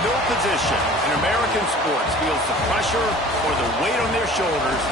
No position in American sports feels the pressure or the weight on their shoulders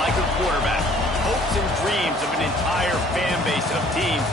like a quarterback. Hopes and dreams of an entire fan base of teams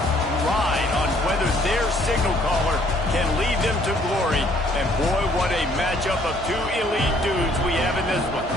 ride on whether their signal caller can lead them to glory. And boy, what a matchup of two elite dudes we have in this one.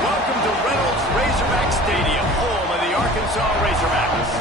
Welcome to Reynolds Razorback Stadium, home of the Arkansas Razorbacks.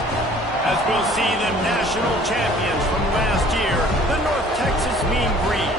As we'll see the national champions from last year, the North Texas Mean Green,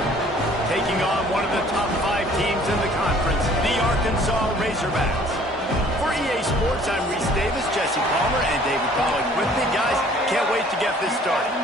taking on one of the top 5 teams in the conference, the Arkansas Razorbacks. For EA Sports, I'm Reese Davis, Jesse Palmer, and David Pollack with me. Guys, can't wait to get this started.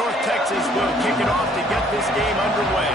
North Texas will kick it off to get this game underway.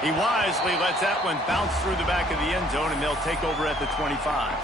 He wisely lets that one bounce through the back of the end zone, and they'll take over at the 25.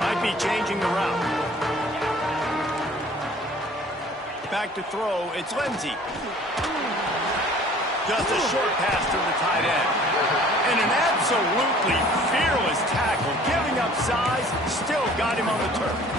Might be changing the route. Back to throw, it's Lindsey. Just a short pass to the tight end. And an absolutely fearless tackle, giving up size, still got him on the turf.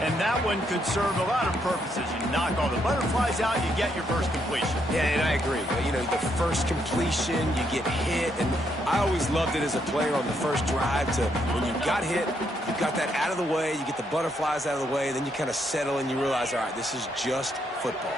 And that one could serve a lot of purposes. You knock all the butterflies out, you get your first completion. Yeah, and I agree. You know, the first completion, you get hit, and I always loved it as a player on the first drive to when you got hit, you got that out of the way, you get the butterflies out of the way, then you kind of settle and you realize, all right, this is just football.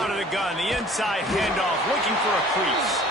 Out of the gun, the inside handoff, looking for a crease.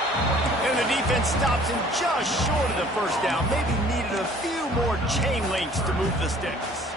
And the defense stops him just short of the first down. Maybe needed a few more chain links to move the sticks.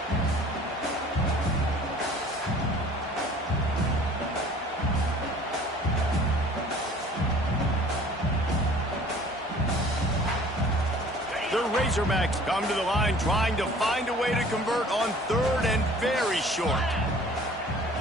The Razorbacks come to the line trying to find a way to convert on third and very short.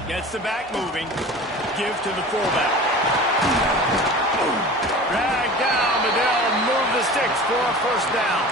Gets the back moving. Give to the fullback. Drag down, but they'll move the sticks for a first down.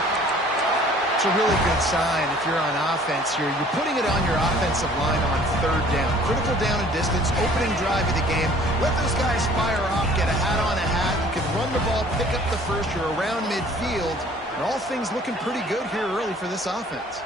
It's a really good sign if you're on offense here. You're putting it on your offensive line on third down. Critical down and distance, opening drive of the game. Let those guys fire off, get a hat on a hat. You can run the ball, pick up the first. You're around midfield. And all things looking pretty good here early for this offense.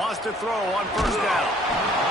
Wants to throw on first down.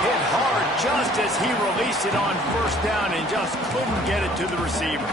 Hit hard just as he released it on first down and just couldn't get it to the receiver.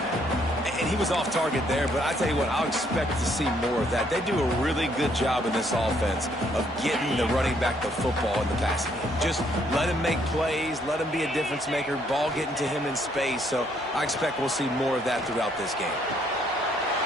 And he was off target there, but I tell you what, I'll expect to see more of that. They do a really good job in this offense of getting the running back the football in the passing game. Just let him make plays, let him be a difference maker, ball getting to him in space. So I expect we'll see more of that throughout this game.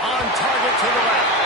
On target to the left.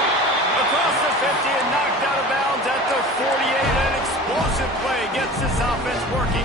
Across the 50 and knocked out of bounds at the 48. An explosive play gets this offense working.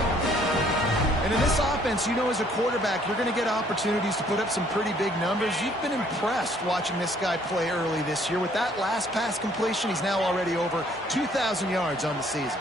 And in this offense, you know, as a quarterback, you're going to get opportunities to put up some pretty big numbers. You've been impressed watching this guy play early this year. With that last pass completion, he's now already over 2,000 yards on the season.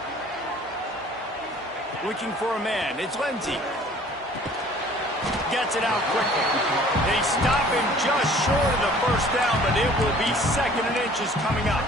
Looking for a man. It's Lindsey. Gets it out quickly. They stop him just short of the first down, but it will be second and inches coming up.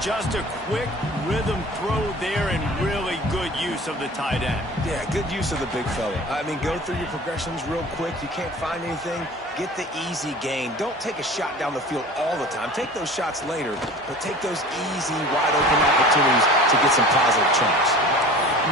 Just a quick rhythm throw there and really good use of the tight end. Yeah, good use of the big fella. I mean, go through your progressions real quick. You can't find anything. Get the easy gain. Don't take a shot down the field all the time. Take those shots later, but take those easy, wide-open opportunities to get some positive chunks.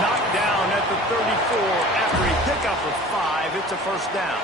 Knocked down at the 34 after a pickup of 5. It's a first down.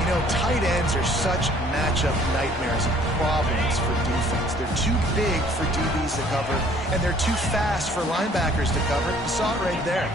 You know, tight ends are such matchup nightmares and problems for defense. They're too big for DBs to cover, and they're too fast for linebackers to cover. You saw it right there.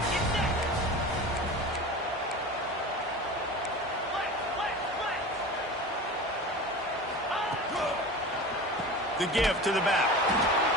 The give to the back.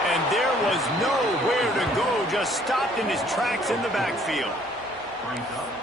And there was nowhere to go, just stopped in his tracks in the backfield.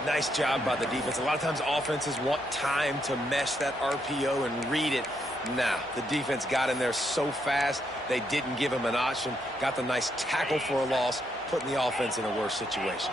Nice job by the defense. A lot of times offenses want time to mesh that RPO and read it. Nah, the defense got in there so fast, they didn't give him an option. Got the nice tackle for a loss, putting the offense in a worse situation.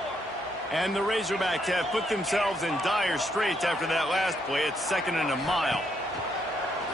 And the Razorbacks have put themselves in dire straits after that last play. It's 2nd and a mile.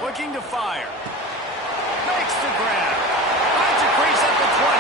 Looking to fire. Makes the grab. Finds a crease at the 20.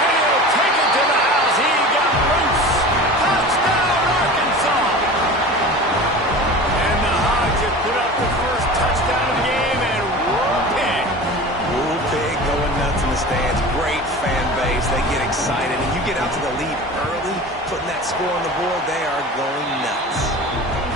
And he'll take it to the house. He got loose. Touchdown, Arkansas. And the Hogs have put up the first touchdown of the game, and Woo Pig. Woo Pig going nuts in the stands. Great fan base. They get excited. And you get out to the lead early, putting that score on the board, they are going nuts.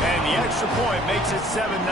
And the extra point makes it 7-0.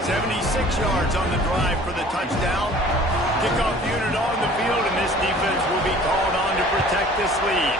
76 yards on the drive for the touchdown. Kickoff unit on the field, and this defense will be called on to protect this lead.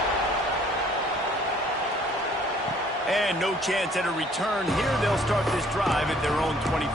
And no chance at a return here. They'll start this drive at their own 25.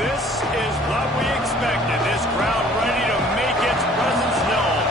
This is what we expected. This crowd ready to make its presence known.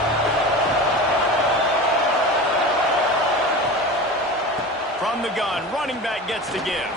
From the gun, running back gets to give.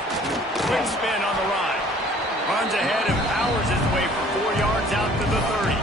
Quick spin on the run. Runs ahead and powers his way for 4 yards out to the 30.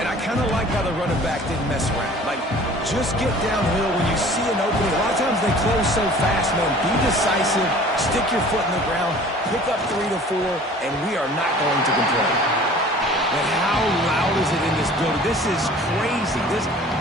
And I kind of like how the running back didn't mess around. Like, just get downhill when you see an opening. A lot of times they close so fast, man. Be decisive, stick your foot in the ground, pick up 3 to 4, and we are not going to complain. And how loud is it in this building? This is crazy.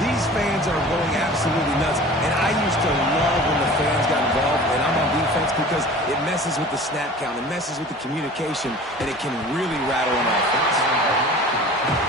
These fans are going absolutely nuts. And I used to love when the fans got involved, and I'm on defense, because it messes with the snap count, it messes with the communication, and it can really rattle an offense.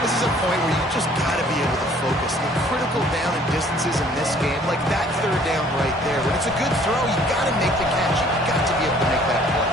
This is a point where you just got to be able to focus. The critical down and distances in this game, like that 3rd down right there. When it's a good throw, you got to make the catch. You got to be able to make that play.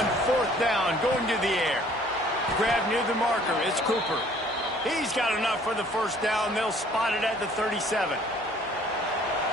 On 4th down, going to the air. Grab near the marker. It's Cooper. He's got enough for the 1st down. They'll spot it at the 37.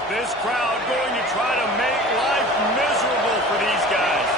This crowd going to try to make life miserable for these guys.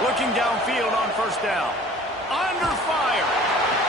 Looking downfield on 1st down. Under fire.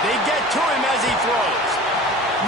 They get to him as he throws.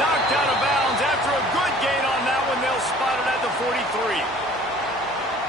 Knocked out of bounds after a good gain on that one. They'll spot it at the 43.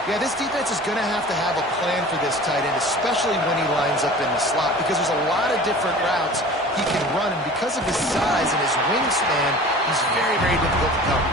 Yeah, this defense is going to have a plan for this tight end, especially when he lines up in the slot, because there's a lot of different routes he can run, and because of his size and his wingspan, he's very, very difficult to cover.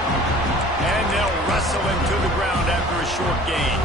And they'll wrestle him to the ground after a short gain.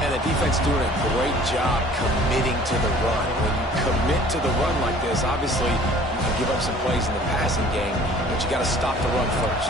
And the defense doing a great job committing to the run. When you commit to the run like this, obviously you can give up some plays in the passing game, but you got to stop the run first.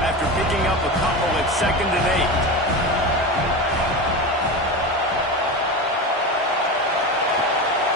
After picking up a couple, it's 2nd and 8.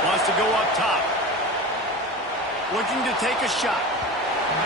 Wants to go up top. Looking to take a shot.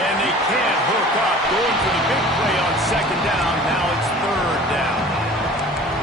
And they can't hook up. Going for the big play on 2nd down. Now it's 3rd down.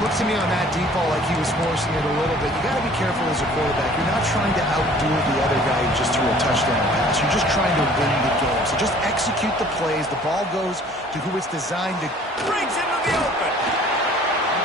Looks to me on that deep ball like he was forcing it a little bit. You got to be careful as a quarterback. You're not trying to outdo the other guy who just threw a touchdown pass. You're just trying to win the game. So just execute the plays. The ball goes to who it's designed to. Brings into the open.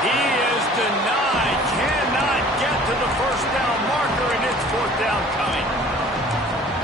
He is denied. Cannot get to the 1st down marker, and it's 4th down coming.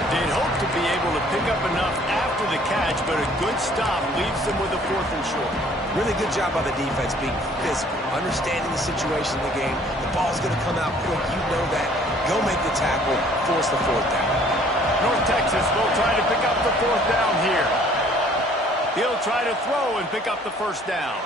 They'd hope to be able to pick up enough after the catch, but a good stop leaves them with a 4th and short. Really good job by the defense being physical, understanding the situation in the game. The ball's going to come out quick. You know that. Go make the tackle, force the 4th down. North Texas will try to pick up the 4th down here. He'll try to throw and pick up the 1st down.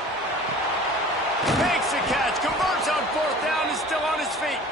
Makes the catch, converts on 4th down, is still on his feet.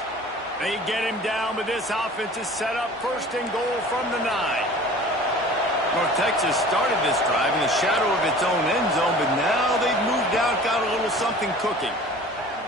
They get him down, but this offense is set up 1st and goal from the 9. North Texas started this drive in the shadow of its own end zone, but now they've moved out, got a little something cooking.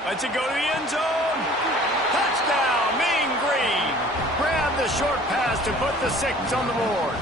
Lets it go to the end zone. Touchdown, Mean Green. Grab the short pass to put the 6 on the board.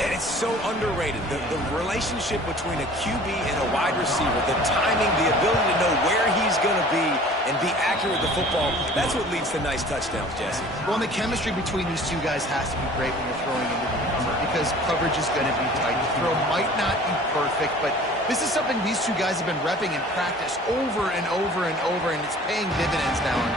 And it's so underrated. The relationship between a QB and a wide receiver, the timing, the ability to know where he's going to be and be accurate with the football, that's what leads to nice touchdowns, Jesse. Well, and the chemistry between these two guys has to be great when you're throwing into the number, because coverage is going to be tight. The throw might not be perfect, but this is something these two guys have been repping in practice over and over and over, and it's paying dividends now in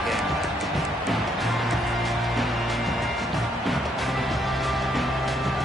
game.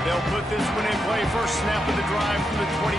They'll put this one in play. First snap of the drive from the 25.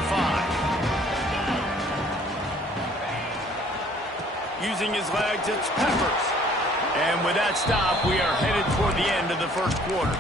Using his legs, it's Peppers. And with that stop, we are headed toward the end of the first quarter.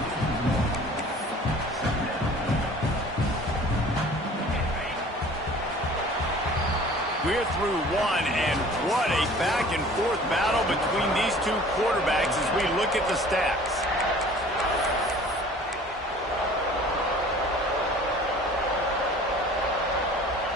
We're through one, and what a back-and-forth battle between these two quarterbacks as we look at the stats.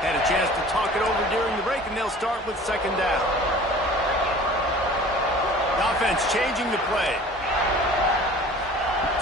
Had a chance to talk it over during the break, and they'll start with second down. The offense changing the play.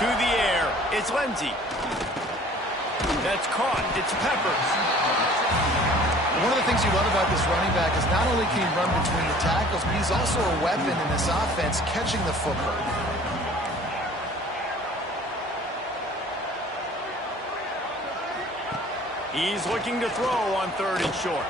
To the air, it's Lindsey. That's caught. It's Peppers. One of the things you love about this running back is not only can he run between the tackles, but he's also a weapon in this offense catching the football. He's looking to throw on 3rd and short.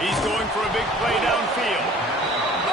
He's going for a big play downfield.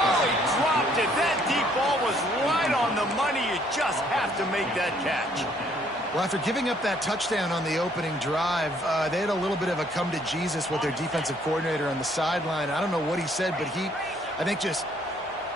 Oh, he dropped it. That deep ball was right on the money. You just have to make that catch. Well, after giving up that touchdown on the opening drive, they had a little bit of a come to Jesus with their defensive coordinator on the sideline. I don't know what he said, but he, I think, just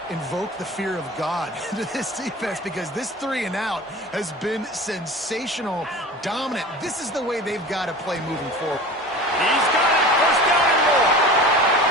invoked the fear of God into this defense because this 3-and-out has been sensational, dominant. This is the way they've got to play moving forward. He's got it. First down and more.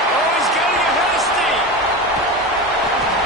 Oh, he's getting ahead of steam.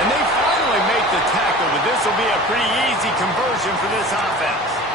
And they finally make the tackle, but this will be a pretty easy conversion for this offense.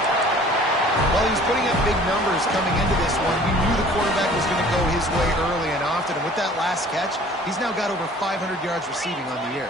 Well, he's putting up big numbers coming into this one. We knew the quarterback was going to go his way early and often. And with that last catch, he's now got over 500 yards receiving on the year.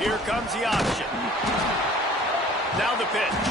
Here comes the option. Now the pitch.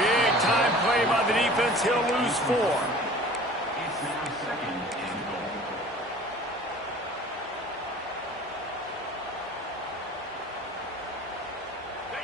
Big time play by the defense. He'll lose 4.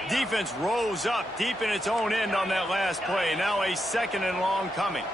Defense rose up deep in its own end on that last play. Now a 2nd and long coming.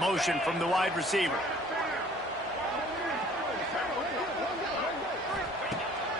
Motion from the wide receiver.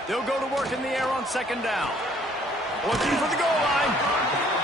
They'll go to work in the air on 2nd down. Looking for the goal line.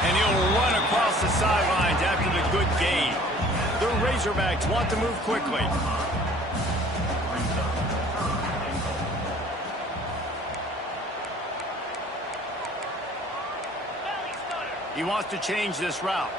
And he'll run across the sidelines after the good gain. The Razorbacks want to move quickly. He wants to change this route.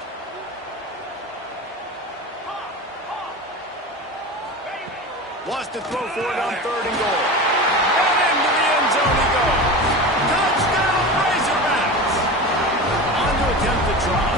Wants to throw for it on 3rd and goal. And into the end zone he goes. Touchdown, Razorbacks! On to attempt the try.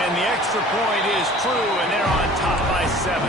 And the extra point is true, and they're on top by 7.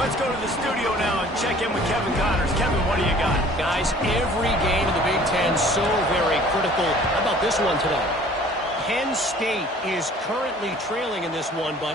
Let's go to the studio now and check in with Kevin Connors. Kevin, what do you got? Guys, every game in the Big Ten so very critical. How about this one today? Penn State is currently trailing in this one, but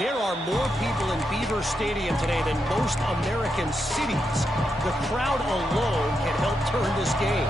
there are more people in Beaver Stadium today than most American cities. The crowd alone can help turn this game.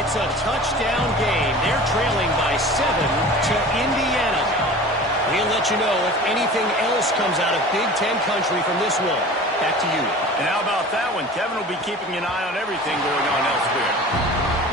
It's a touchdown game. They're trailing by 7 to Indiana. We'll let you know if anything else comes out of Big Ten country from this one. Back to you. And how about that one? Kevin will be keeping an eye on everything going on elsewhere.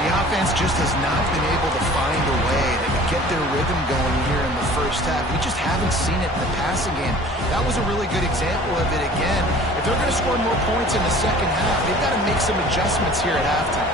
The offense just has not been able to find a way to get their rhythm going here in the first half. We just haven't seen it in the passing game. That was a really good example of it again. If they're going to score more points in the second half, they've got to make some adjustments here at halftime.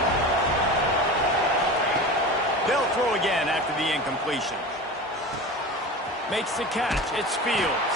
They'll throw again after the incompletion. Makes the catch. It's Fields.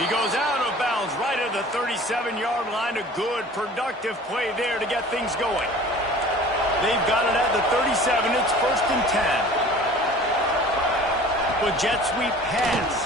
He goes out of bounds right at the 37-yard line. A good, productive play there to get things going. They've got it at the 37. It's 1st and 10. With jet sweep pass.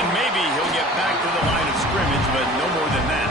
And maybe he'll get back to the line of scrimmage, but no more than that.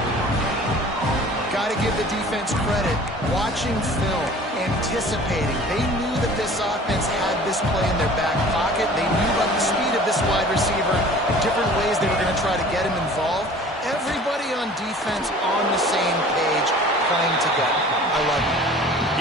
Got to give the defense credit. Watching film, anticipating. They knew that this offense had this play in their back pocket. They knew about the speed of this wide receiver and different ways they were going to try to get him involved. Everybody on defense on the same page, playing together. I love it.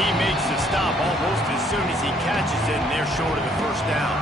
He makes the stop almost as soon as he catches it, and they're short of the first down.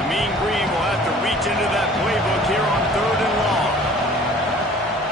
The Mean Green will have to reach into that playbook here on 3rd and long.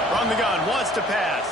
From the gun, wants to pass.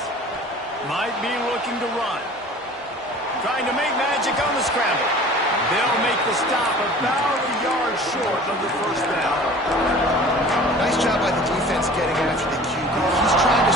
Might be looking to run. Trying to make magic on the scramble. They'll make the stop about a yard short of the first down. Nice job by the defense getting after the QB. He's trying to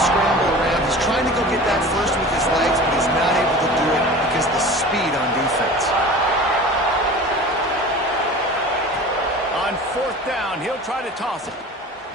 try to toss it.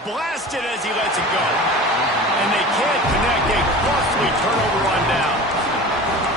Blasted as he lets it go. And they can't connect. A costly turnover on down.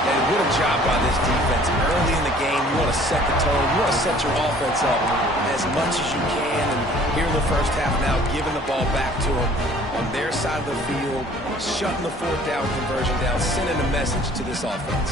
And what a job by this defense. Early in the game, you want to set the tone. You want to set your offense up as much as you can. And here in the first half now, giving the ball back to them on their side of the field, shutting the fourth down conversion down, sending a message to this offense.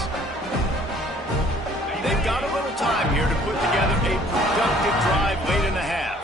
They've got a little time here to put together a productive drive late in the half.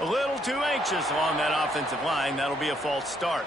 A little too anxious along that offensive line. That'll be a false start.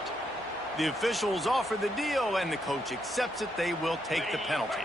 The officials offer the deal, and the coach accepts it. They will take the penalty.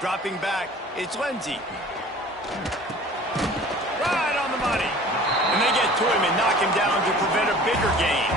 Dropping back, it's Lindsey. Right on the money. And they get to him and knock him down to prevent a bigger gain.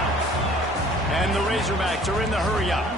And the Razorbacks are in the hurry-up.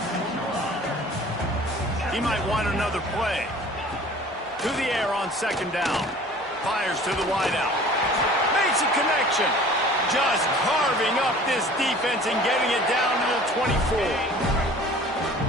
He might want another play. To the air on second down. Fires to the wideout. Makes a connection. Just carving up this defense and getting it down to the 24.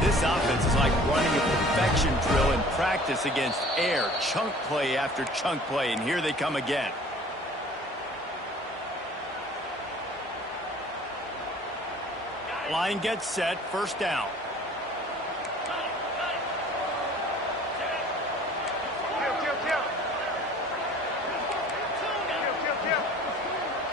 This offense is like running a perfection drill in practice against air. Chunk play after chunk play, and here they come again. Line gets set, first down.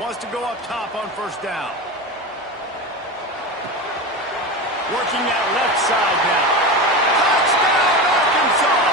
Wants to go up top on first down. Working that left side now. Touchdown, Arkansas!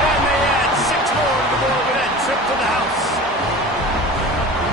And they add 6 more to the board with that trip to the house.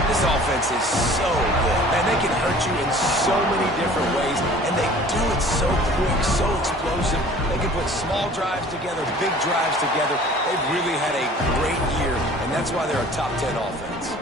This offense is so good. Man, they can hurt you in so many different ways, and they do it so quick, so explosive. They can put small drives together, big drives together. They've really had a great year, and that's why they're a top 10 offense.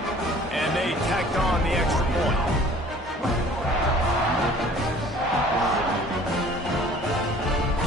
And they tacked on the extra point.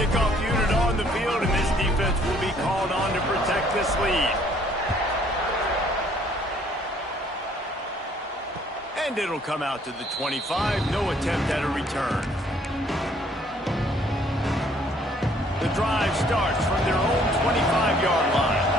Kickoff unit on the field, and this defense will be called on to protect this lead. And it'll come out to the 25. No attempt at a return. The drive starts from their own 25-yard line.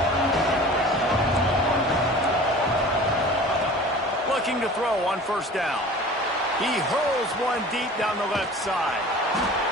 Looking to throw on first down. He hurls one deep down the left side.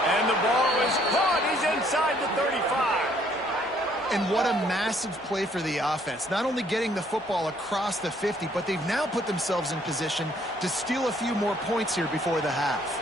And the ball is caught. He's inside the 35. And what a massive play for the offense. Not only getting the football across the 50, but they've now put themselves in position to steal a few more points here before the half.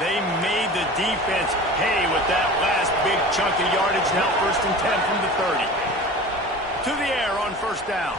They made the defense pay with that last big chunk of yardage. Now first and 10 from the 30. To the air on first down.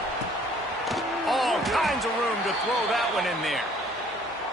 All kinds of room to throw that one in there.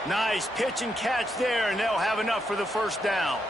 Nice pitch and catch there, and they'll have enough for the first down.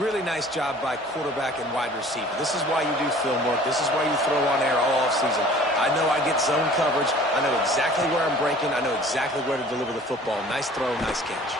Really nice job by quarterback and wide receiver. This is why you do film work. This is why you throw on air all offseason. I know I get zone coverage. I know exactly where I'm breaking. I know exactly where to deliver the football. Nice throw, nice catch.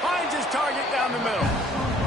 Finds his target down the middle.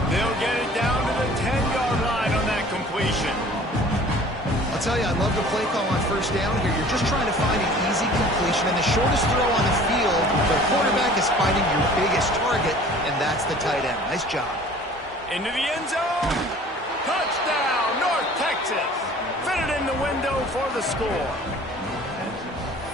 They'll get it down to the 10-yard line on that completion. I'll tell you, I love the play call on first down here. You're just trying to find an easy completion, and the shortest throw on the field, the quarterback is finding your biggest target, and that's the tight end. Nice job. Into the end zone. Touchdown, North Texas. Fitted in the window for the score.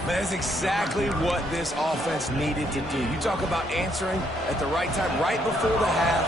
Man, that's exactly what this offense needed to do. You talk about answering at the right time, right before the half,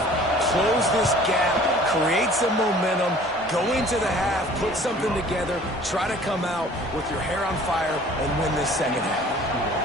close this gap, create some momentum, go into the half, put something together, try to come out with your hair on fire and win this second half.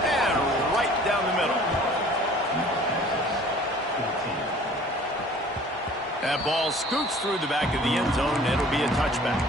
And right down the middle. That ball scoots through the back of the end zone. It'll be a touchback.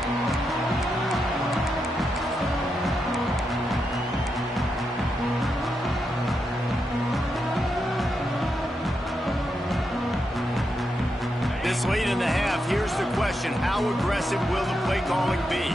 This late in the half, here's the question. How aggressive will the play calling be?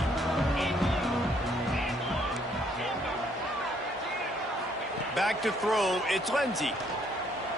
Back to throw, it's Lindsey.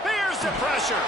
Here's the pressure.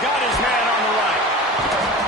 Got his man on the right.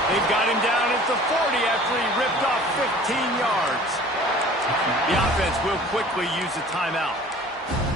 They've got him down at the 40 after he ripped off 15 yards. The offense will quickly use a timeout.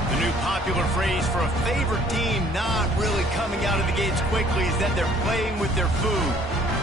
The new popular phrase for a favorite team not really coming out of the gates quickly is that they're playing with their food.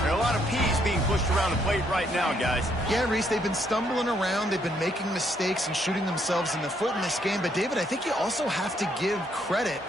There are a lot of peas being pushed around the plate right now, guys. Yeah, Reese, they've been stumbling around. They've been making mistakes and shooting themselves in the foot in this game. But, David, I think you also have to give credit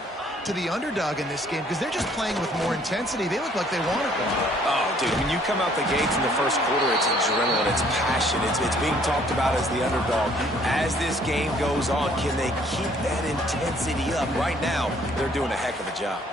to the underdog in this game because they're just playing with more intensity. They look like they want it more. Oh, dude, when you come out the gates in the first quarter, it's adrenaline, it's passion, it's being talked about as the underdog. As this game goes on, can they keep that intensity up? Right now, they're doing a heck of a job.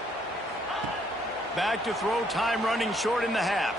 Back to throw, time running short in the half.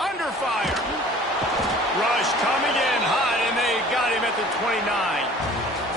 Under fire. Rush coming in hot, and they got him at the 29.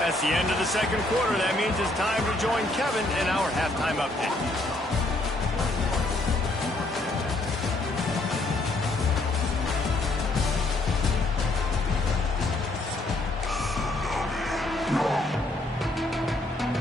That's the end of the second quarter. That means it's time to join Kevin in our halftime update.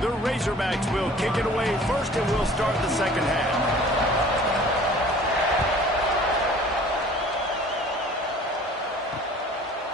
The Razorbacks will kick it away first, and we'll start the second half.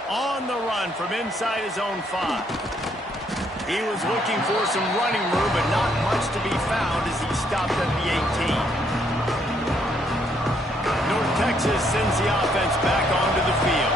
On the run from inside his own 5. He was looking for some running room, but not much to be found as he stopped at the 18. North Texas sends the offense back onto the field.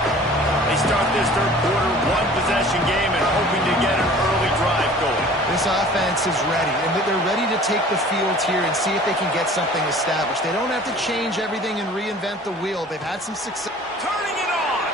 They start this third quarter one-possession game and hoping to get an early drive going. This offense is ready, and they're ready to take the field here and see if they can get something established. They don't have to change everything and reinvent the wheel. They've had some success. Turning it on!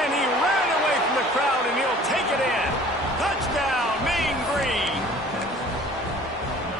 And he ran away from the crowd, and he'll take it in. Touchdown, Mean Green!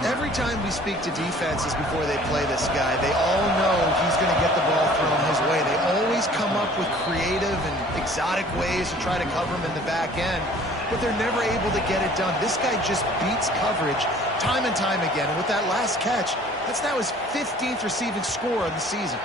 Every time we speak to defenses before they play this guy, they all know he's going to get the ball thrown his way. They always come up with creative and exotic ways to try to cover him in the back end, but they're never able to get it done. This guy just beats coverage time and time again, and with that last catch, that's now his 15th receiving score of the season.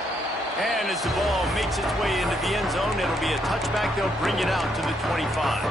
And as the ball makes its way into the end zone, it'll be a touchback. They'll bring it out to the 25.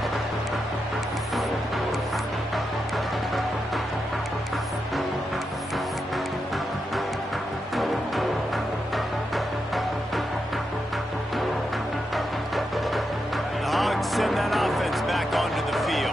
Send that offense back onto the field.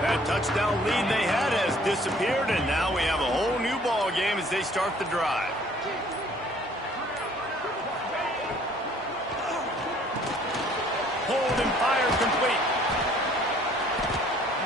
That touchdown lead they had has disappeared, and now we have a whole new ball game as they start the drive. Hold and fire complete.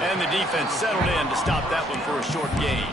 And the defense settled in to stop that one for a short gain.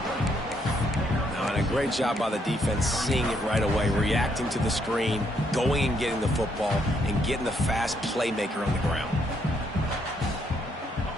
And a great job by the defense seeing it right away, reacting to the screen, going and getting the football, and getting the fast playmaker on the ground.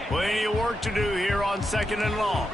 Plenty of work to do here on second and long.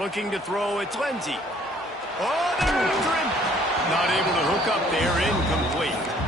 Looking to throw, it's Lindsey. Oh, they're after him. Not able to hook up there, incomplete.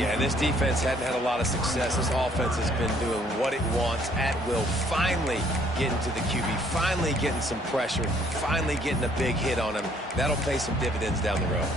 Yeah, this defense hadn't had a lot of success. This offense has been doing what it wants at will. Finally getting to the QB, finally getting some pressure, finally getting a big hit on him. That'll pay some dividends down the road.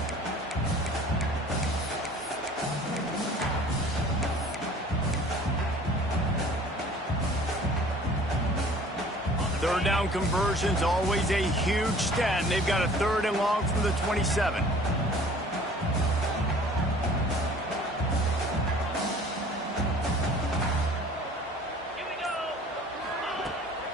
Third down conversions, always a huge stat, and they've got a third and long from the 27.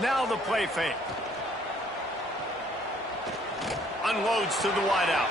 Now the play fake. Unloads to the wideout.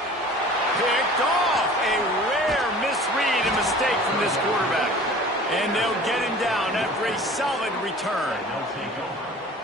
Picked off. A rare misread and mistake from this quarterback. And they'll get him down after a solid return.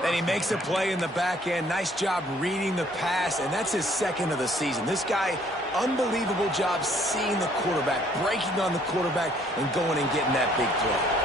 Then he makes a play in the back end. Nice job reading the pass, and that's his second of the season. This guy, unbelievable job seeing the quarterback, breaking on the quarterback, and going and getting that big play.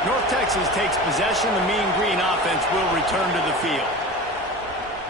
North Texas takes possession. The Mean Green offense will return to the field.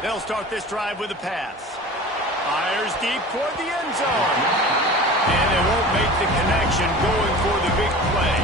They'll start this drive with a pass. Fires deep toward the end zone. And they won't make the connection going for the big play.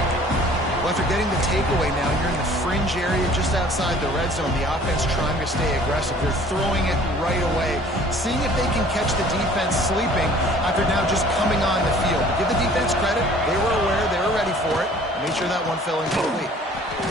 Well, after getting the takeaway now, you're in the fringe area just outside the red zone. The offense trying to stay aggressive. They're throwing it right away, seeing if they can catch the defense sleeping after now just coming on the field. But give the defense credit. They were aware. They were ready for it. Made sure that one fell incomplete.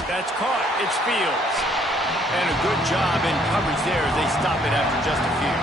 That's caught. It's Fields. And a good job in coverage there as they stop it after just a few.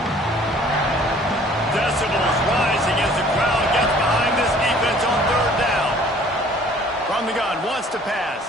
Decibels rising as the crowd gets behind this defense on third down. From the gun, wants to pass.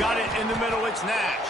Got it in the middle, it's Nash.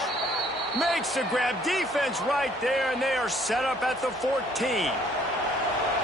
Makes the grab, defense right there, and they are set up at the 14.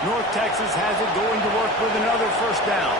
North Texas has it, going to work with another first down.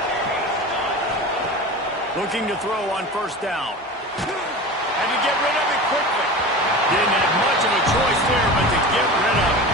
Looking to throw on first down. And to get rid of it quickly. Didn't have much of a choice there, but to get rid of it.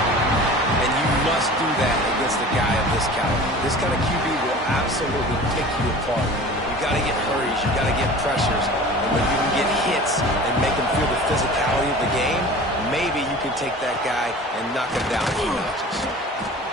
And you must do that against a guy of this caliber. This kind of QB will absolutely pick you apart. You got to get hurries, you got to get pressures. And when you can get hits and make him feel the physicality of the game, maybe you can take that guy and knock him down a few notches.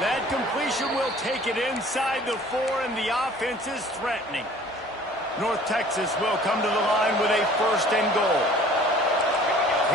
That completion will take it inside the 4, and the offense is threatening. North Texas will come to the line with a first and goal.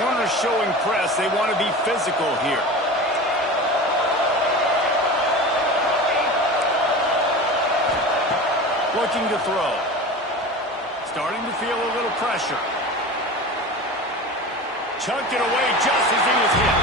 Corners showing press. They want to be physical here. Looking to throw. Starting to feel a little pressure. Chunked it away just as he was hit.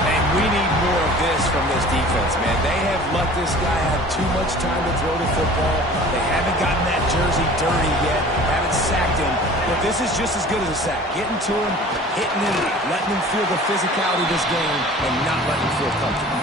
And we need more of this from this defense, man. They have let this guy have too much time to throw the football. They haven't gotten that jersey dirty yet, haven't sacked him. But this is just as good as a sack. Getting to him, hitting him, letting him feel the physicality of this game, and not letting him feel comfortable.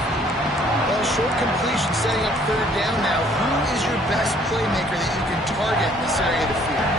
Well, short completion setting up third down now. Who is your best playmaker that you can target in this area of the field?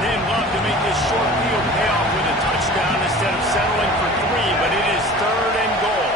They'd love to make this short field pay off with a touchdown instead of settling for 3, but it is third and goal.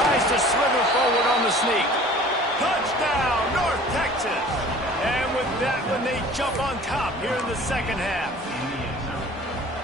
Tries to slither forward on the sneak. Touchdown, North Texas! And with that one, they jump on top here in the second half.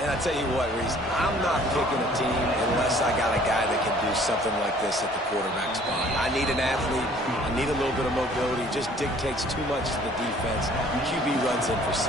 And I tell you what, Reese, I'm not picking a team unless I got a guy that can do something like this at the quarterback spot. I need an athlete. I need a little bit of mobility. Just dictates too much to the defense. QB runs in for 6.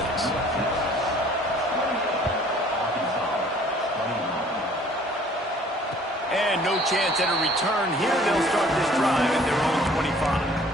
And no chance at a return here. They'll start this drive at their own 25.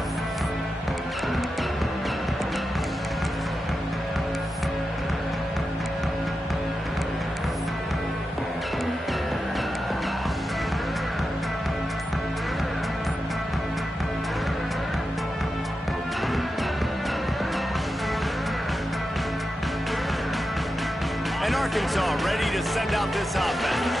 And Arkansas ready to send out this offense.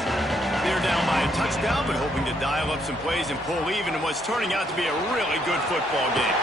They're down by a touchdown, but hoping to dial up some plays and pull even in what's turning out to be a really good football game.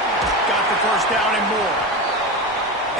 Got the first down and more.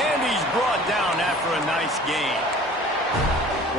And he's brought down after a nice gain.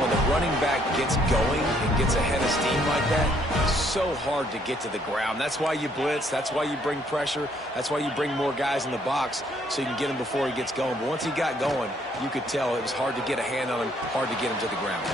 When the running back gets going and gets ahead of steam like that, it's so hard to get to the ground. That's why you blitz. That's why you bring pressure. That's why you bring more guys in the box so you can get him before he gets going. But once he got going, you could tell it was hard to get a hand on him, hard to get him to the ground.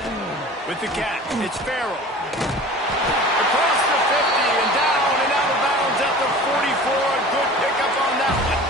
With the catch, it's Farrell. Across the 50 and down and out of bounds at the 44. A good pickup on that one.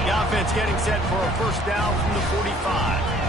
The offense getting set for a first down from the 45.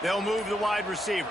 They'll move the wide receiver.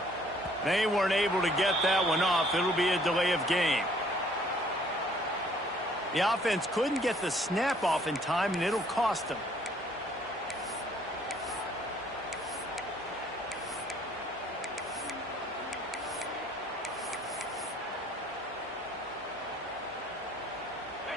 They weren't able to get that one off. It'll be a delay of game. The offense couldn't get the snap off in time, and it'll cost them.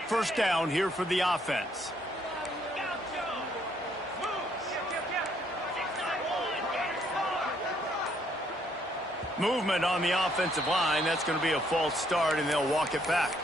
First down here for the offense. Movement on the offensive line. That's going to be a false start, and they'll walk it back.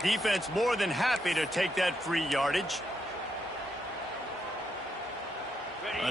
Defense more than happy to take that free yardage.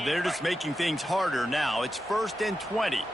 They're just making things harder now. It's first and 20.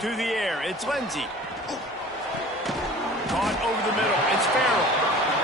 To the air. It's Lindsey. Caught over the middle. It's Farrell.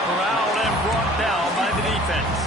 Corralled and brought down by the defense.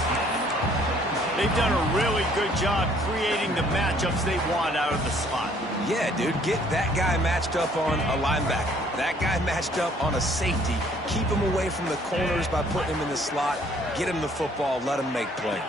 They've done a really good job creating the matchups they want out of the slot. Yeah, dude, get that guy matched up on a linebacker. That guy matched up on a safety. Keep him away from the corners by putting him in the slot. Get him the football. Let him make plays.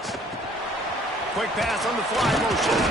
quick pass on the fly motion.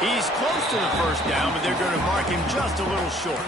He's close to the first down, but they're going to mark him just a little short.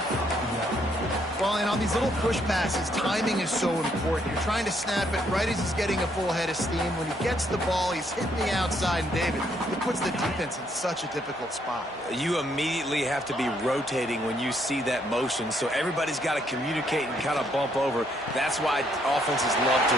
Well, and on these little push passes, timing is so important. You're trying to snap it right as he's getting a full head of steam. When he gets the ball, he's hitting the outside, and David, it puts the defense in such a difficult spot. You immediately have to be rotating when you see that motion, so everybody's got to communicate and kind of bump over. That's why offenses love to...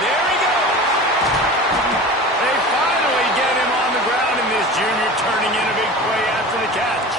There he goes! They finally get him on the ground, and this junior turning in a big play after the catch.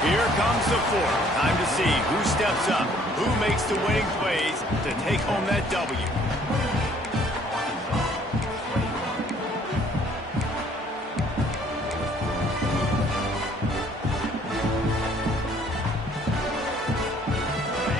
Here comes the fourth. Time to see who steps up, who makes the winning plays to take home that W.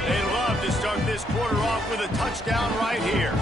They love to start this quarter off with a touchdown right here.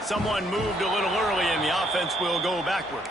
Someone moved a little early, and the offense will go backward.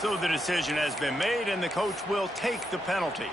So the decision has been made, and the coach will take the penalty.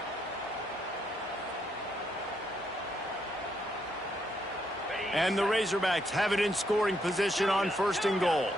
And the Razorbacks have it in scoring position on 1st and goal.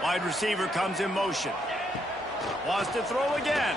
Wide receiver comes in motion. Wants to throw again.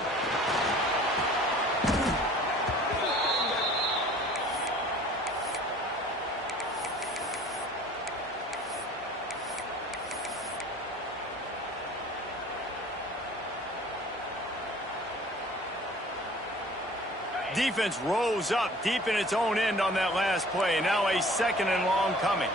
Defense rose up deep in its own end on that last play. Now a 2nd and long coming.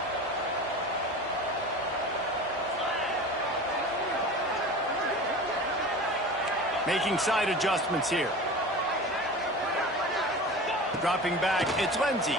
Making side adjustments here. Dropping back, it's Lindsey.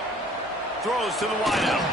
Throws to the wideout.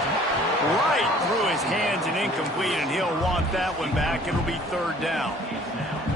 Right through his hands and incomplete, and he'll want that one back. It'll be 3rd down.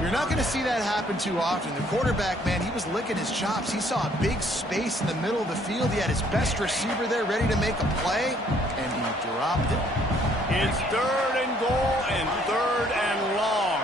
You're not going to see that happen too often. The quarterback, man, he was licking his chops. He saw a big space in the middle of the field. He had his best receiver there ready to make a play, and he dropped it. It's 3rd and goal and 3rd and long.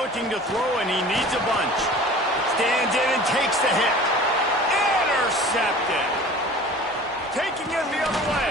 Looking to throw, and he needs a bunch. Stands in and takes the hit. Intercepted. Taking it the other way.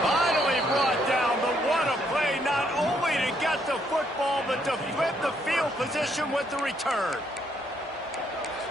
Finally brought down, but what a play, not only to get the football, but to flip the field position with the return.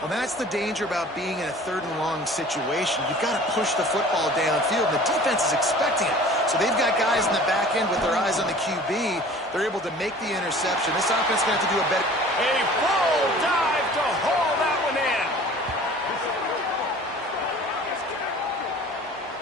Well, that's the danger about being in a 3rd and long situation. You've got to push the football downfield, and the defense is expecting it. So they've got guys in the back end with their eyes on the QB. They're able to make the interception. This offense is going to have to do a better... A full dive to haul that one in.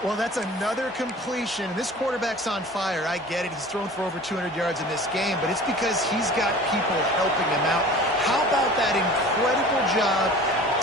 Well, that's another completion. This quarterback's on fire. I get it. He's thrown for over 200 yards in this game, but it's because he's got people helping him out. How about that incredible job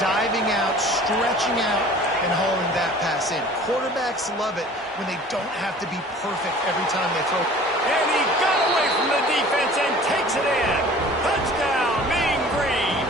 diving out, stretching out, and hauling that pass in? Quarterbacks love it when they don't have to be perfect every time they throw. And he got away from the defense and takes it in. Touchdown, Mean Green.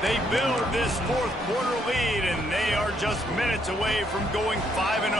They build this 4th quarter lead, and they are just minutes away from going 5-0.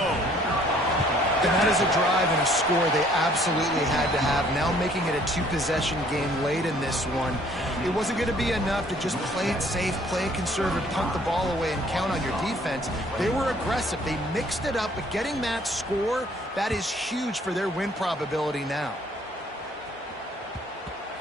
And that is a drive and a score they absolutely had to have. Now making it a 2-possession game late in this one. It wasn't going to be enough to just play it safe, play it conservative, punt the ball away, and count on your defense. They were aggressive. They mixed it up, but getting that score, that is huge for their win probability now.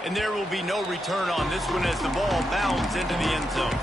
And there will be no return on this one as the ball bounds into the end zone.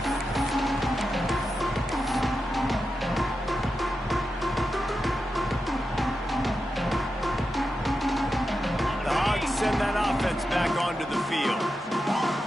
Send that offense back onto the field.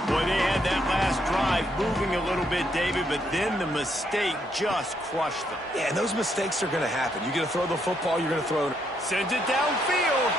Boy, they had that last drive moving a little bit, David, but then the mistake just crushed them. Yeah, and those mistakes are going to happen. You're going to throw the football, you're going to throw it. Sends it downfield.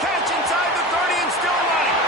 Catch inside the 30 and still running.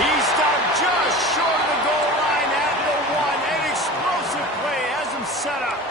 He stopped just short of the goal line at the 1. An explosive play has him set up.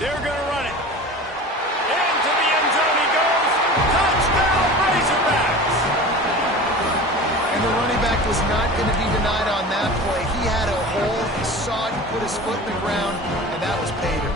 They're going to run it. Into the end zone he goes. Touchdown, Razorbacks! And the running back was was not going to be denied on that play. He had a hole, he saw it, he put his foot in the ground, and that was paid him.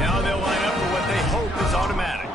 Now they'll line up for what they hope is automatic.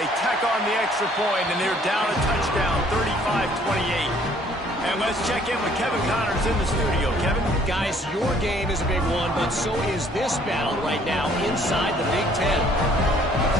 They tack on the extra point, and they're down a touchdown, 35-28. And let's check in with Kevin Connors in the studio. Kevin? Guys, your game is a big one, but so is this battle right now inside the Big Ten.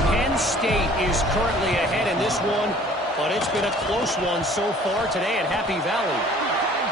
Penn State is currently ahead in this one, but it's been a close one so far today at Happy Valley.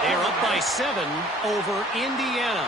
They're up by 7 over Indiana.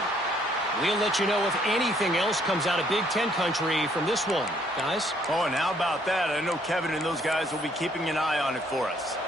We'll let you know if anything else comes out of Big Ten country from this one, guys. Oh, and how about that? I know Kevin and those guys will be keeping an eye on it for us.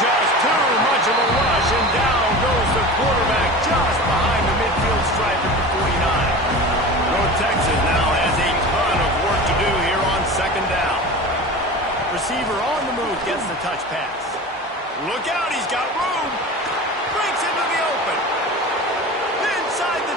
Just too much of a rush, and down goes the quarterback just behind the midfield stripe at the 49. North Texas now has a ton of work to do here on second down. Receiver on the move gets the touch pass. Look out, he's got room. Breaks into the open. Inside the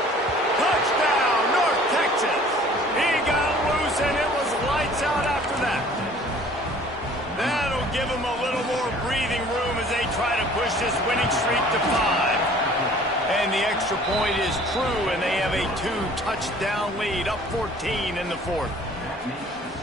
touchdown, North Texas. He got loose, and it was lights out after that. That'll give him a little more breathing room as they try to push this winning streak to 5. And the extra point is true, and they have a 2-touchdown lead, up 14 in the 4th.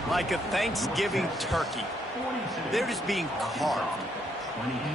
Like a Thanksgiving turkey, they're just being carved.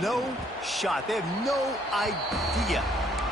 No shot. They have no idea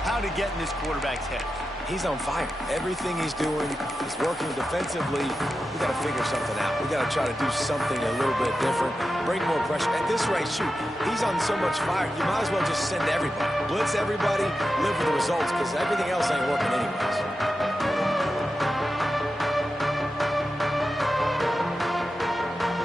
how to get in this quarterback's head. He's on fire. Everything he's doing, he's working defensively. We got to figure something out. We got to try to do something a little bit different, bring more pressure. At this rate, shoot, he's on so much fire, you might as well just send everybody. Blitz everybody, live with the results, because everything else ain't working anyways.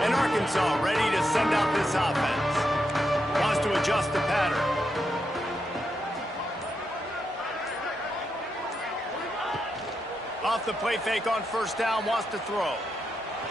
And Arkansas ready to send out this offense. Wants to adjust the pattern. Off the play fake on first down, wants to throw.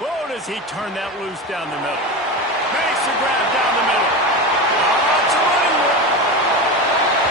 Whoa, does he turn that loose down the middle. Makes the grab down the middle. Oh, it's a running one.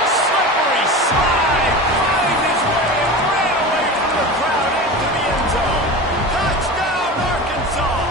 Slippery slide. Finds his way and ran away from the crowd into the end zone. Touchdown, Arkansas.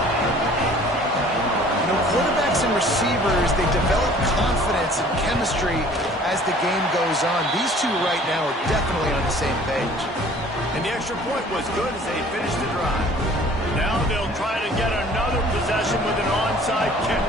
You know, quarterbacks and receivers, they develop confidence and chemistry as the game goes on. These two right now are definitely on the same page. And the extra point was good as they finished the drive. Now they'll try to get another possession with an onside kick.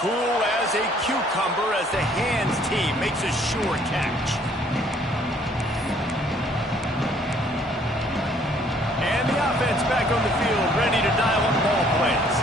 Cool as a cucumber as the hands team makes a sure catch. And the offense back on the field, ready to dial up ball plays.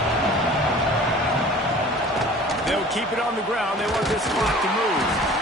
They'll keep it on the ground. They want this clock to move.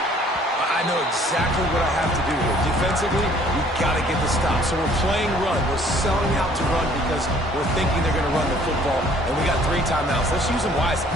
I know exactly what I have to do here. Defensively, we've got to get the stop. So we're playing run. We're selling out to run because we're thinking they're going to run the football, and we got 3 timeouts. Let's use them wisely.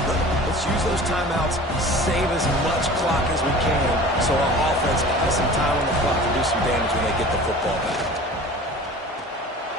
Let's use those timeouts, save as much clock as we can so our offense has some time on the clock to do some damage when they get the football back.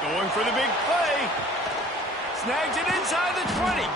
Going for the big play. Snags it inside the 20.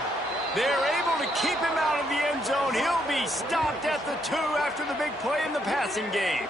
They're able to keep him out of the end zone. He'll be stopped at the 2 after the big play in the passing game.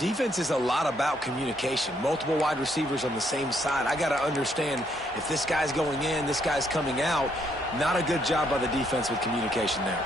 Defense is a lot about communication. Multiple wide receivers on the same side. I got to understand if this guy's going in, this guy's coming out. Not a good job by the defense with communication there.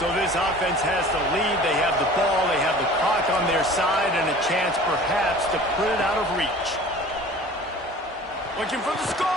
So this offense has the lead. They have the ball. They have the clock on their side and a chance perhaps to put it out of reach. Looking for the score.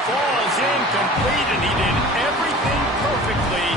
Falls incomplete, and he did everything perfectly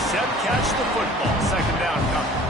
except catch the football. Second down coming.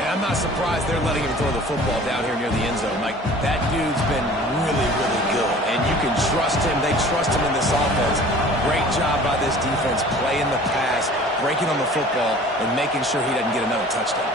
And I'm not surprised they're letting him throw the football down here near the end zone. Like, that dude's been really, really good. And you can trust him. They trust him in this offense. Great job by this defense playing the pass, breaking on the football, and making sure he doesn't get another touchdown.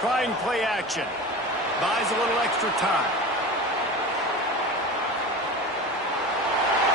Trying play action. Buys a little extra time.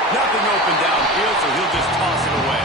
Nothing open downfield, so he'll just toss it away.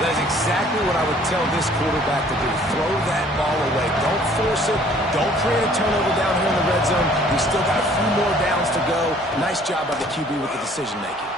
That is exactly what I would tell this quarterback to do. Throw that ball away. Don't force it. Don't create a turnover down here in the red zone. We still got a few more downs to go. Nice job by the QB with the decision-making.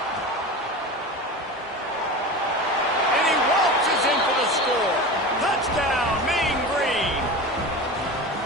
And he waltzes in for the score. Touchdown, Mean Green.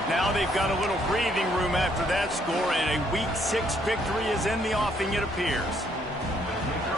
Now they've got a little breathing room after that score, and a Week 6 victory is in the offing, it appears.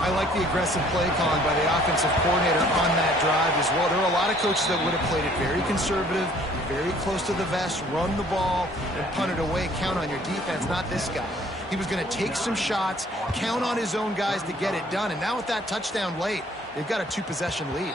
I like the aggressive play calling by the offensive coordinator on that drive as well. There are a lot of coaches that would have played it very conservative, very close to the vest, run the ball, and punt it away. Count on your defense, not this guy. He was going to take some shots, count on his own guys to get it done. And now with that touchdown late, they've got a 2-possession lead.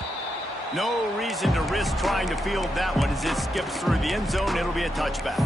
No reason to risk trying to field that one as it skips through the end zone. It'll be a touchback.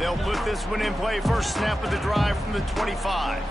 They'll put this one in play. First snap of the drive from the 25.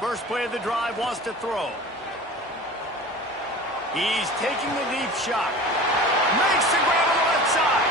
First play of the drive, wants to throw. He's taking the deep shot. Makes the grab on the left side.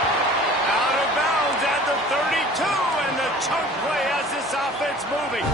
Out of bounds at the 32, and the chunk play has this offense moving.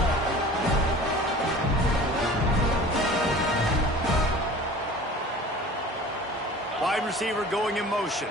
Wide receiver going in motion.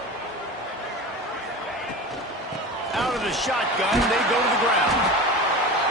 Out of the shotgun, they go to the ground.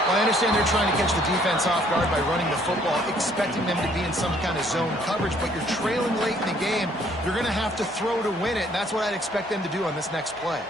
Well, I understand they're trying to catch the defense off guard by running the football, expecting them to be in some kind of zone coverage, but you're trailing late in the game. You're going to have to throw to win it, and that's what I'd expect them to do on this next play.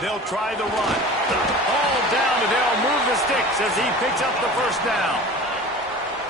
They'll try the run. All down, and they'll move the sticks as he picks up the first down.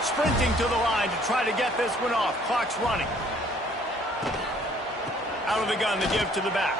Sprinting to the line to try to get this one off. Clock's running. Out of the gun, the give to the back.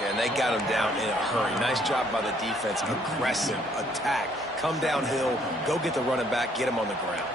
Yeah, and they got him down in a hurry. Nice job by the defense. Aggressive attack. Come downhill. Go get the running back. Get him on the ground.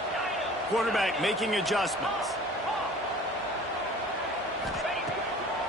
Quarterback making adjustments.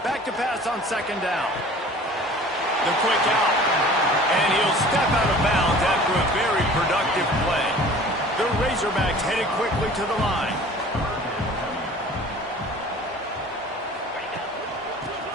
Back to pass on second down. The quick out. And he'll step out of bounds after a very productive play. The Razorbacks headed quickly to the line.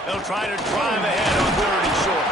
They'll try to drive ahead on 3rd and short.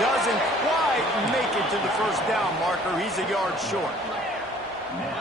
Doesn't quite make it to the first down marker. He's a yard short.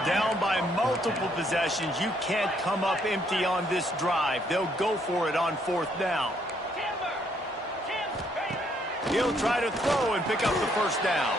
Down by multiple possessions. You can't come up empty on this drive. They'll go for it on 4th down. He'll try to throw and pick up the first down.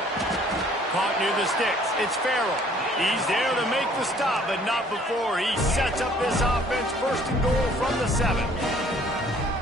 Caught near the sticks. It's Farrell. He's there to make the stop, but not before he sets up this offense. 1st and goal from the 7.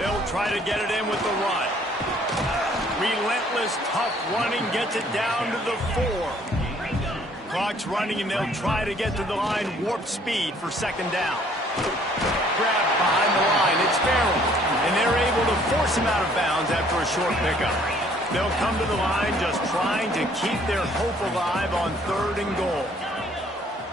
They'll try to get it in with the run. Relentless, tough running gets it down to the 4. Clock's running, and they'll try to get to the line. Warp speed for 2nd down. Grab behind the line. It's Farrell. And they're able to force him out of bounds after a short pickup. They'll come to the line just trying to keep their hope alive on 3rd and goal.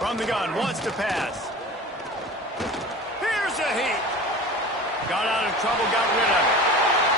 From the gun, wants to pass. Here's a heat. Got out of trouble, got rid of it.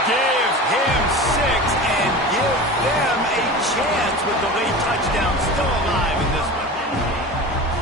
Give him 6 and give them a chance with the late touchdown still alive in this one.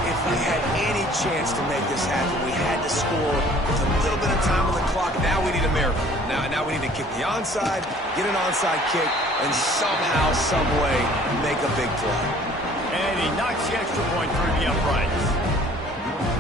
If we had any chance to make this happen, we had to score with a little bit of time on the clock. Now we need a miracle. Now we need to kick the onside, get an onside kick, and somehow, some way, make a big play. And he knocks the extra point through the uprights.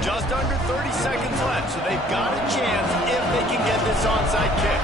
Just under 30 seconds left, so they've got a chance if they can get this onside kick.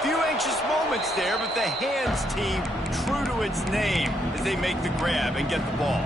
Few anxious moments there, but the hands team true to its name as they make the grab and get the ball.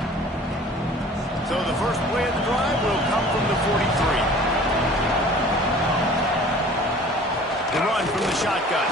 So the first play of the drive will come from the 43. The run from the shotgun.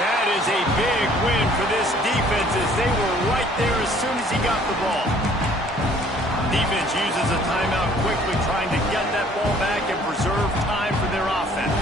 That is a big win for this defense as they were right there as soon as he got the ball. Defense uses a timeout quickly, trying to get that ball back and preserve time for their offense.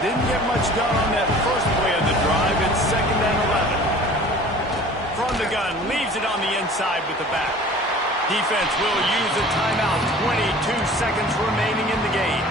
Didn't get much done on that first play of the drive. It's 2nd and 11. From the gun, leaves it on the inside with the back. Defense will use a timeout. 22 seconds remaining in the game.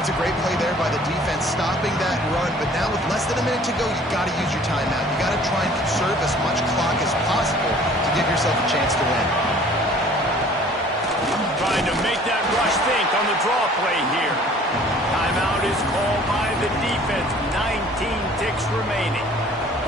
It's a great play there by the defense, stopping that run. But now with less than a minute to go, you've got to use your timeout. You've got to try and conserve as much clock as possible to give yourself a chance to win. Tries trying to make that rush think on the draw play here. Timeout is called by the defense. 19 ticks remaining.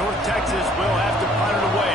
North Texas will have to punt it away.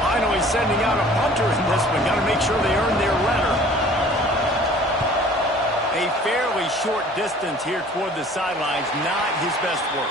Finally sending out a punter in this one. Got to make sure they earn their letter. A fairly short distance here toward the sidelines. Not his best work.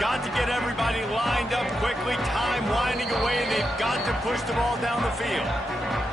Got to get everybody lined up quickly. Time winding away, and they've got to push the ball down the field.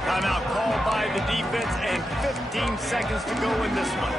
Timeout called by the defense, and 15 seconds to go in this one.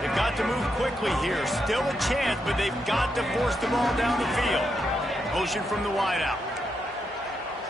They've got to move quickly here. Still a chance, but they've got to force the ball down the field. Motion from the wideout.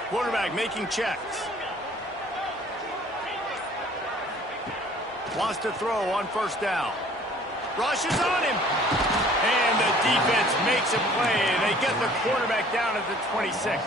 Quarterback making checks. Wants to throw on first down. Rushes on him. And the defense makes a play, and they get the quarterback down at the 26.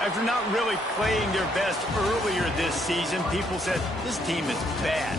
After not really playing their best earlier this season, people said, this team is bad.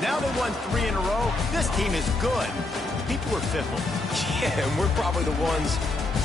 Now they won 3 in a row. This team is good. People are fickle. Yeah, and we're probably the ones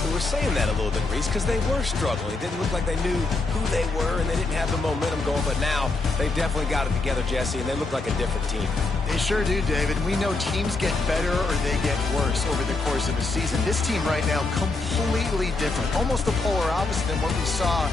who were saying that a little bit, Reese, because they were struggling. It didn't look like they knew who they were, and they didn't have the momentum going. But now they've definitely got it together, Jesse, and they look like a different team. They sure do, David. We know teams get better or they get worse over the course of a season. This team right now, completely different. Almost the polar opposite than what we saw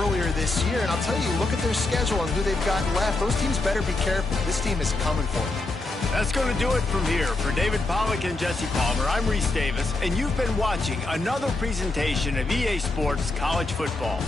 earlier this year. And I'll tell you, look at their schedule and who they've got left. Those teams better be careful. This team is coming for them. That's going to do it from here. For David Pollack and Jesse Palmer, I'm Reese Davis, and you've been watching another presentation of EA Sports College Football.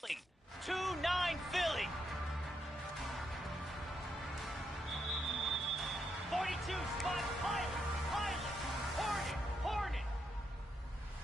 Philly. 2-9 Philly. 42 spot Pilot. Hornet.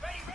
Ready.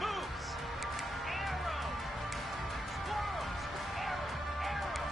Moves. Arrow. Squirrels. Arrow.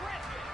Griffin.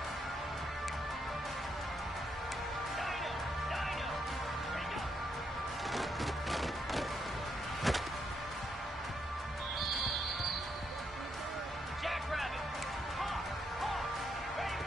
Dino. Ready, go. Jackrabbit. Hawk. Ready.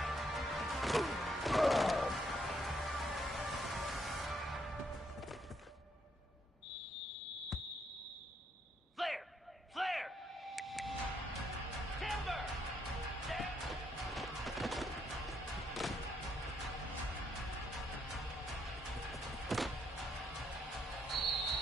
Flare. Timber.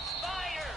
Spider.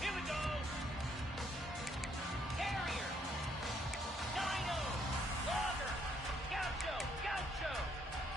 Here we go. Carrier. Dino. Logger. Gaucho.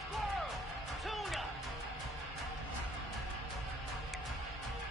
Squirrel. Tuna.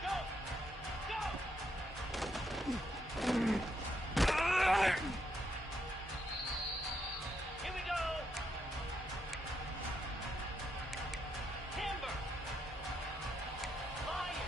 Go. Here we go. Timber. Lion.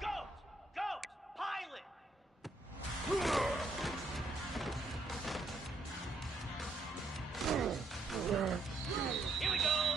Goat. Pilot. Here we go.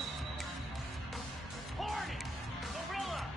Hornet. Gorilla.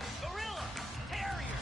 Terrier.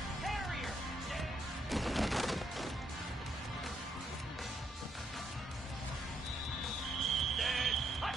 Dead. Hut.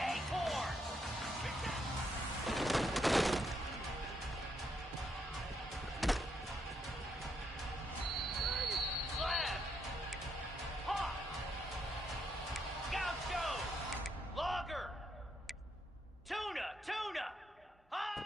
Acorn. Slab. Hawk. Gaucho. Logger. Tuna. High.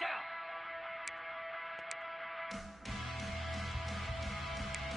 Down.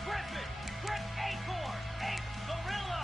Griffin. Acorn. Gorilla.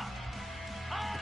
High.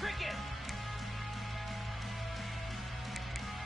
Cricket.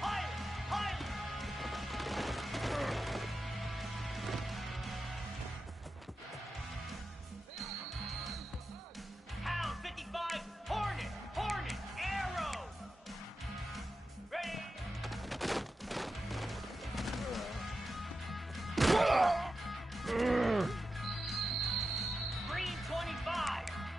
Pilot. Hound 55. Hornet. Arrow. Ready.